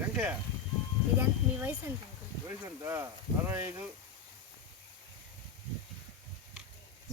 వెంకయ్య మీ వయసు ఎంత? వయసు ఎంత? 65.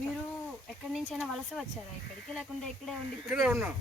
మీరు ఎక్కడి నుంచైనా వలస వచ్చారా ఇక్కడికి, లేకుంటే ఇక్కడే ఉండి? ఇక్కడే ఉన్నాం.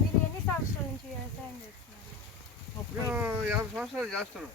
మీరు ఎన్ని సంవత్సరాల నుంచి వ్యవసాయం చేస్తున్నారు? 50 సంవత్సరాలు చేస్తున్నాం.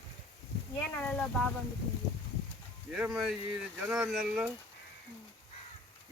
ఏ నెలలో బాగా పండుతుంది? ఈ జనవరి నెలలో,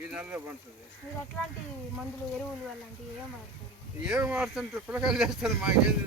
ఈ నెలలో పండుతుంది. మీరు ఎట్లాంటి మందులు, ఎరువులు అలాంటివి ఏం వాడతారు? ఏం వాడుతుంటే పిల్లకాయలు చేస్తారు. మాకేం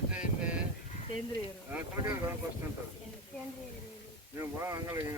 సేంద్రియ పిల్లకాయలు కొనుక్కొస్తుంటారు. మేము బాగా అంగళకి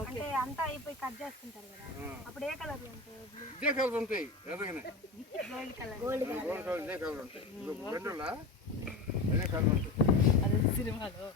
అంటే అంతా అయిపోయి కట్ చేస్తుంటారు కదా, అప్పుడు ఏ కలర్ ఉంటాయి? ఇదే కలర్ ఉంటాయి, ఎర్రగానే గోల్డ్ కలర్. గోల్డ్ కలర్ ఇదే కలర్ ఉంటాయి. బెండులా అదే కలర్ ఉంటాయి. అదే సినిమాలో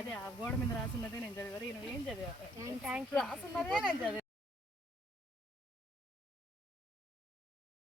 అదే ఆ గోడ మీద రాసున్నదే నేను చదివారు. ఏం చదివా? Thank you. రాసున్నదే నేను చదివా.